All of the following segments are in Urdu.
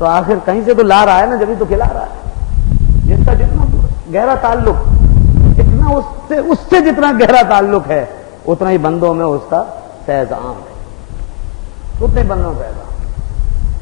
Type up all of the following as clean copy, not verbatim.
تو آخر کہیں سے تو لا رہا ہے نا، جبھی تو کھلا رہا ہے. جس کا جتنا گہرا تعلق، جتنا اس سے جتنا گہرا تعلق ہے اتنا ہی بندوں میں اس کا فیض عام ہے، اتنے بندوں کا فیض عام.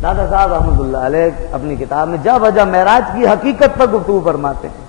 دادا صاحب رحمۃ اللہ علیہ اپنی کتاب میں جا وجہ معراج کی حقیقت پر گفتگو فرماتے ہیں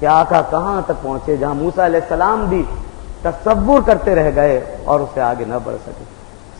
کہ آقا کہاں تک پہنچے جہاں موسیٰ علیہ السلام بھی تصور کرتے رہ گئے اور اس سے آگے نہ بڑھ سکے.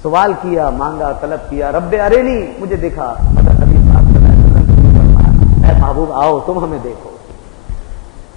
سوال کیا، مانگا، طلب کیا، رب ارینی، مجھے دکھا. مگر نبی صاحب صلی اللہ علیہ وسلم نے فرمایا اے محبوب آؤ تم ہمیں دیکھو.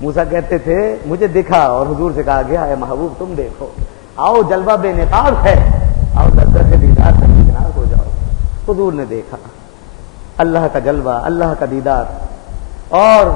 موسیٰ کہتے تھے مجھے دکھا، اور حضور سے کہا گیا اے محبوب تم دیکھو. آؤ جلوہ بے نقاب ہے، آؤ لذت دیدار سے کنار ہو جاؤ. حضور نے دیکھا اللہ کا جلوہ، اللہ کا دیدار. اور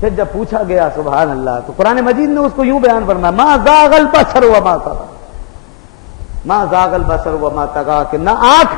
پھر جب پوچھا گیا سبحان اللہ تو قرآن مجید نے اس کو یوں بیان فرمایا ما زاغ البصر وما طغى، ما زاغ البصر وما طغى، کہ نہ آنکھ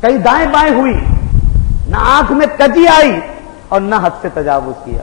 کہیں دائیں بائیں ہوئی، نہ آنکھ میں کجی آئی اور نہ حد سے تجاوز کیا.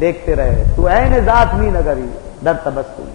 دیکھتے رہے. تو عین ذات می نگری در تبسم،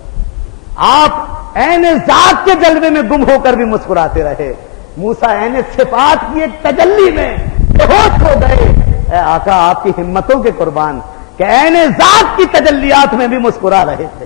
آپ عین ذات کے جلوے میں گم ہو کر بھی مسکراتے رہے. موسیٰ عین صفات کی ایک تجلی میں بے ہوش ہو گئے. اے آقا آپ کی ہمتوں کے قربان کہ عین ذات کی تجلیات میں بھی مسکرا رہے تھے.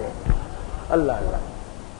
اللہ اللہ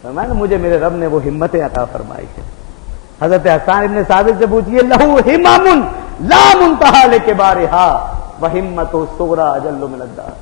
فرمایا نا مجھے میرے رب نے وہ ہمتیں عطا فرمائی ہے. حضرت حسان ابن ثابت سے پوچھئے لہو ہمم لا منتہا لکبارہا وہمت الصغریٰ اجل من الدار.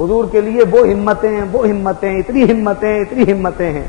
حضور کے لیے وہ ہمتیں اتنی ہمتیں ہیں،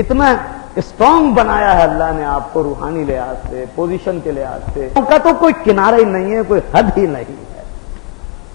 اتنا اسٹرانگ بنایا ہے اللہ نے آپ کو روحانی لحاظ سے، پوزیشن کے لحاظ سے. ان کا تو کوئی کنارہ ہی نہیں ہے، کوئی حد ہی نہیں ہے.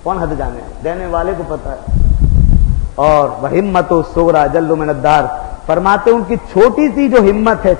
کون حد جانے، دینے والے کو پتا ہے. اور وہمت الصغریٰ اجل من الدار فرماتے ہیں ان کی چھوٹی سی جو ہمت ہے،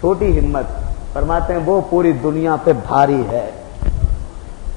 چھوٹی ہمت فرماتے ہیں وہ پوری دنیا پہ بھاری ہے.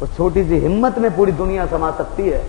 اس چھوٹی سی ہمت میں پوری دنیا سما سکتی ہے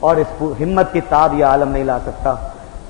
اور اس ہمت کی تاب یہ عالم نہیں لا سکتا.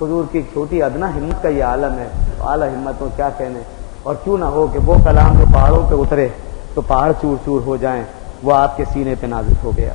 حضور کی چھوٹی ادنا ہمت کا یہ عالم ہے، اعلیٰ ہمت ہو کیا کہنے. اور کیوں نہ ہو کہ وہ کلام جو پہاڑوں پہ اترے تو پہاڑ چور چور ہو جائیں، وہ آپ کے سینے پہ نازل ہو گیا.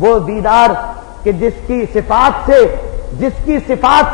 وہ دیدار کہ جس کی صفات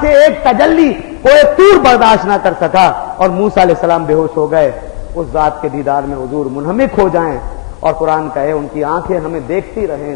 سے ایک تجلی کوئی طور برداشت نہ کر سکا اور موسیٰ علیہ السلام بے ہوش ہو گئے، اس ذات کے دیدار میں حضور منہمک ہو جائیں. اور قرآن کہے ان کی آنکھیں ہمیں دیکھتی رہیں،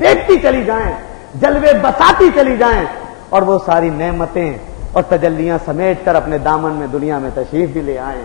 دیکھتی چلی جائیں، جلوے بساتی چلی جائیں، اور وہ ساری نعمتیں اور تجلیاں سمیٹ کر اپنے دامن میں دنیا میں تشریف بھی لے آئیں،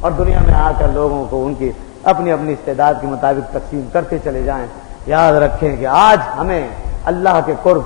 اور دنیا میں آ کر لوگوں کو ان کی اپنی استعداد کے مطابق تقسیم کرتے چلے جائیں. یاد رکھیں کہ آج ہمیں اللہ کے قرب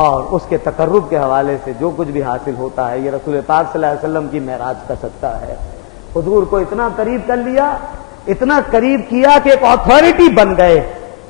اور اس کے تقرب کے حوالے سے جو کچھ بھی حاصل ہوتا ہے یہ رسول پاک صلی اللہ علیہ وسلم کی معراج کا صدقہ ہے. حضور کو اتنا قریب کر لیا، اتنا قریب کیا کہ ایک اتھارٹی بن گئے،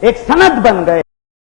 ایک سند بن گئے.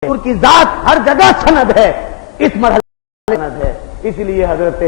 حضور کی ذات ہر جگہ سند ہے، اس مرحلے سند ہے. اس لیے حضرت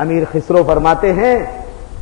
امیر خسرو فرماتے ہیں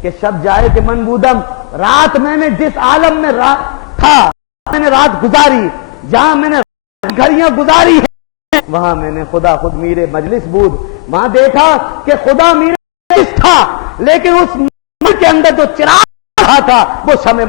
کہ شب جائے کہ من بودم، رات میں نے جس عالم میں تھا میں نے رات گزاری، جہاں میں نے گھڑیاں گزاری ہیں وہاں میں نے خدا خود میرے مجلس بود. وہاں دیکھا کہ خدا میرے مجلس تھا، لیکن اس ملک کے اندر جو چراغ رہا تھا وہ شمع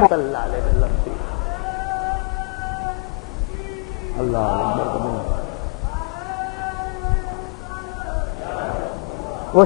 صلی اللہ علیہ وسلم تھی. اللہ وہ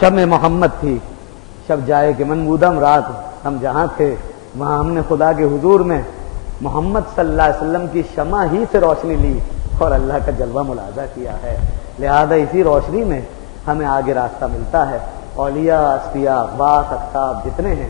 شمع محمد تھی. شب جائے کہ من بودم، رات ہم جہاں تھے وہاں ہم نے خدا کے حضور میں محمد صلی اللہ علیہ وسلم کی شمع ہی سے روشنی لی اور اللہ کا جلوہ ملاحظہ کیا ہے. لہذا اسی روشنی میں ہمیں آگے راستہ ملتا ہے. اولیاء، اصفیاء، اقباس، اقطاب جتنے ہیں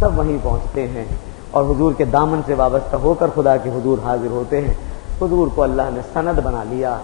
سب وہیں پہنچتے ہیں اور حضور کے دامن سے وابستہ ہو کر خدا کے حضور حاضر ہوتے ہیں. حضور کو اللہ نے سند بنا لیا،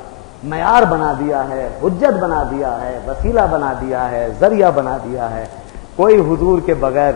معیار بنا دیا ہے، حجت بنا دیا ہے، وسیلہ بنا دیا ہے، ذریعہ بنا دیا ہے. کوئی حضور کے بغیر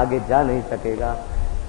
آگے جا نہیں سکے گا.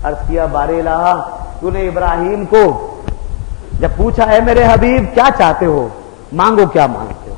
عرض کیا بار الہ تو نے ابراہیم کو جب پوچھا ہے میرے حبیب کیا چاہتے ہو، مانگو کیا مانگتے ہو.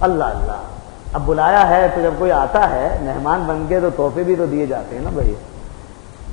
اللہ اللہ. اب بلایا ہے تو جب کوئی آتا ہے مہمان بن کے تو تحفے بھی تو دیے جاتے ہیں نا بھائی،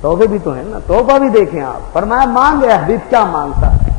تحفے بھی تو ہیں نا. تحفہ بھی دیکھیں آپ. فرمایا مانگے حبیب کیا مانگتا ہے.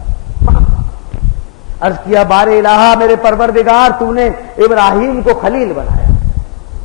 عرض کیا بار الہ میرے پروردگار تو نے ابراہیم کو خلیل بنایا،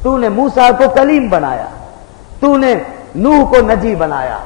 تو نے موسیٰ کو کلیم بنایا، تو نے نوح کو نجی بنایا،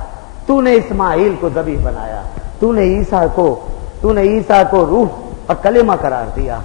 تو نے اسماعیل کو ذبیح بنایا، تو نے عیسیٰ کو روح اور کلمہ قرار دیا،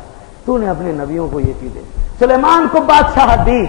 تو نے اپنے نبیوں کو یہ چیزیں، سلیمان کو بادشاہ دی.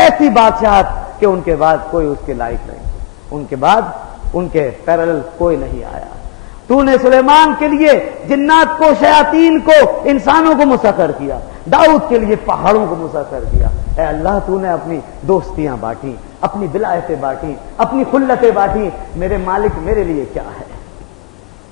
ایسی بادشاہت کہ ان کے بعد کوئی اس کے لائق نہیں، ان کے بعد ان کے پیرالل کوئی نہیں آیا۔ تو نے سلیمان کے لیے جنات کو، شیاطین کو، انسانوں کو مسخر کیا، داؤد کے لیے پہاڑوں کو مسخر کیا۔ اے اللہ تو نے اپنی دوستیاں بانٹی، اپنی ولایتیں بانٹی، اپنی خلتیں بانٹی، میرے مالک میرے لیے کیا ہے،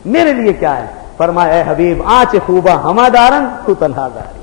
میرے لیے کیا ہے؟ فرمایا اے حبیب آنچ خوبہ ہما دارن تو تنہا داری،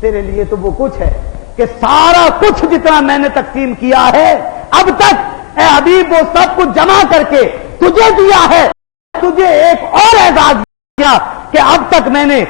تیرے لیے تو وہ کچھ ہے کہ سارا کچھ جتنا میں نے تقسیم کیا ہے اب تک، اے حبیب وہ سب کچھ جمع کر کے تجھے دیا ہے۔ تجھے ایک اور اعزاز دیا کہ اب تک میں نے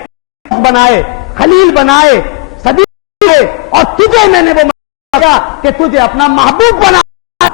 بنائے، خلیل بنائے، صدیق بنائے، اور تجھے میں نے وہ کیا کہ تجھے اپنا محبوب بنا،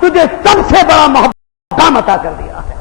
تجھے سب سے بڑا محبت عطا کر دیا ہے۔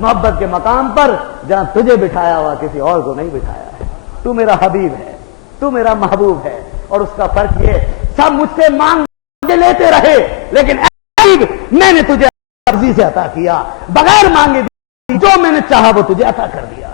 محبت کے مقام پر جہاں تجھے بٹھایا ہوا کسی اور کو نہیں بٹھایا ہے۔ تو میرا حبیب ہے، تو میرا محبوب ہے، اور اس کا فرق یہ سب مجھ سے مانگ لیتے رہے، لیکن اے حبیب میں نے تجھے مرضی سے عطا کیا، بغیر مانگے جو میں نے چاہا وہ تجھے عطا کر دیا۔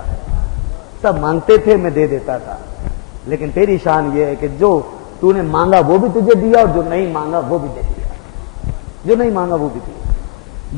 سب مانگتے تھے میں دے دیتا تھا، لیکن تیری شان یہ ہے کہ جو تو نے مانگا وہ بھی تجھے دیا، اور جو نہیں مانگا وہ بھی دے دیا، جو نہیں مانگا وہ بھی دیا۔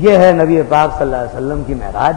یہ ہے نبی پاک صلی اللہ علیہ وسلم کی معراج۔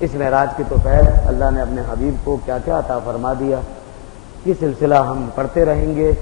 اس معراج کے تو فیض اللہ نے اپنے حبیب کو کیا کیا عطا فرما دیا، یہ سلسلہ ہم پڑھتے رہیں گے،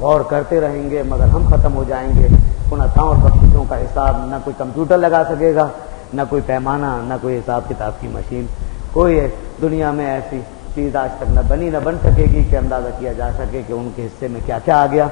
غور کرتے رہیں گے، مگر ہم ختم ہو جائیں گے۔ ان عطاؤں اور بخششوں کا حساب نہ کوئی کمپیوٹر لگا سکے گا، نہ کوئی پیمانہ، نہ کوئی حساب کتاب کی مشین، کوئی دنیا میں ایسی چیز آج تک نہ بنی نہ بن سکے گی کہ اندازہ کیا جا سکے کہ ان کے حصے میں کیا کیا آ گیا۔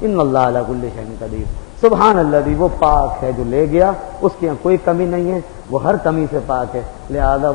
ان اللہ علی کل شیء قدیر، سبحان اللہ، وہ پاک ہے جو لے گیا، اس کی کوئی کمی نہیں ہے، وہ ہر کمی سے پاک ہے، لہذا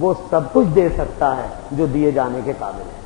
وہ سب کچھ دے سکتا ہے جو دیے جانے کے قابل ہے،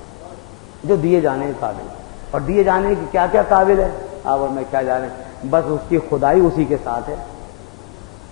جو دیے جانے کے قابل ہے۔ اور دیے جانے کی کیا کیا قابل ہے آپ اور میں کیا جانیں؟ بس اس کی خدائی اسی کے ساتھ ہے،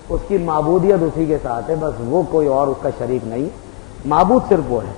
اس کی معبودیت اسی کے ساتھ ہے، بس وہ کوئی اور اس کا شریک نہیں، معبود صرف وہ ہے۔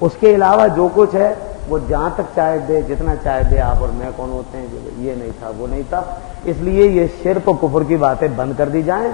اس کے علاوہ جو کچھ ہے وہ جہاں تک چاہے دے، جتنا چاہے دے۔ آپ اور میں کون ہوتے ہیں جو یہ نہیں تھا وہ نہیں تھا؟ اس لیے یہ شرک و کفر کی باتیں بند کر دی جائیں،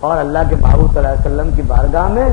اور اللہ کے محبوب صلی اللہ علیہ وسلم کی بارگاہ میں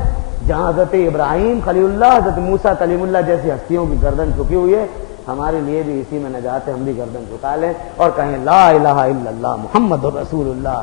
جہاں حضرت ابراہیم خلیل اللہ، حضرت موسیٰ کلیم اللہ جیسی ہستیوں کی گردن جھکی ہوئی ہے، ہمارے لیے بھی اسی میں نجات ہے، ہم بھی گردن جھکا لیں اور کہیں لا الہ الا اللہ محمد رسول اللہ۔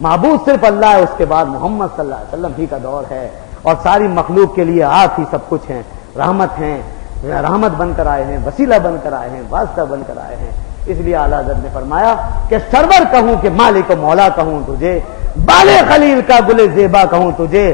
معبود صرف اللہ ہے، اس کے بعد محمد صلی اللہ علیہ وسلم ہی کا دور ہے، اور ساری مخلوق کے لیے آپ ہی سب کچھ ہیں، رحمت ہیں، رحمت بن کر آئے ہیں، وسیلہ بن کر آئے ہیں، واسطہ بن کر آئے ہیں۔ اس لیے اعلیٰ حضرت نے فرمایا کہ سرور کہوں کہ مالک و مولا کہوں تجھے، بال خلیل کا گل زیبا کہوں تجھے،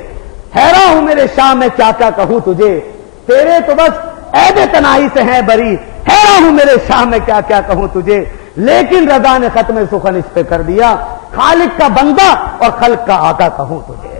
حیران ہوں میرے شاہ میں کیا کیا کہوں تجھے، تیرے تو بس عیب تنائی سے ہیں بری، حیران ہوں میرے شاہ میں کیا کیا کہوں تجھے، لیکن رضا نے ختم سخن اس پہ کر دیا، خالق کا بندہ اور خلق کا آقا کہوں تجھے۔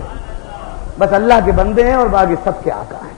بس اللہ کے بندے ہیں اور باقی سب کے آقا ہیں،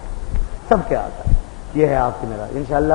سب کے آقا ہیں۔ یہ ہے آپ کی میرا انشاءاللہ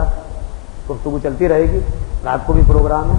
گفتگو چلتی رہے گی، رات کو بھی پروگرام ہے،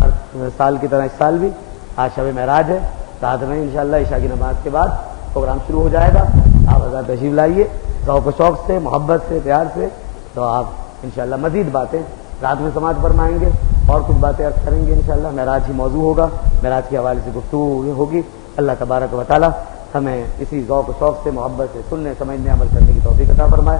ہر سال کی طرح اس سال بھی آج شب معراج ہے، رات میں انشاءاللہ عشاء کی نماز کے بعد پروگرام شروع ہو جائے گا۔ آپ حضرات تشریف لائیے ذوق و شوق سے، محبت سے، پیار سے، تو آپ انشاءاللہ مزید باتیں رات میں سماعت فرمائیں گے اور کچھ باتیں عرض کریں گے انشاءاللہ۔ معراج ہی موضوع ہوگا، معراج کے حوالے سے گفتگو ہوگی۔ اللہ تبارک و تعالی ہمیں اسی ذوق و شوق سے، محبت سے سننے، سمجھنے، عمل کرنے کی توفیق عطا فرمائے۔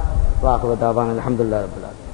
وآخر دعوانا الحمدللہ رب العالمین۔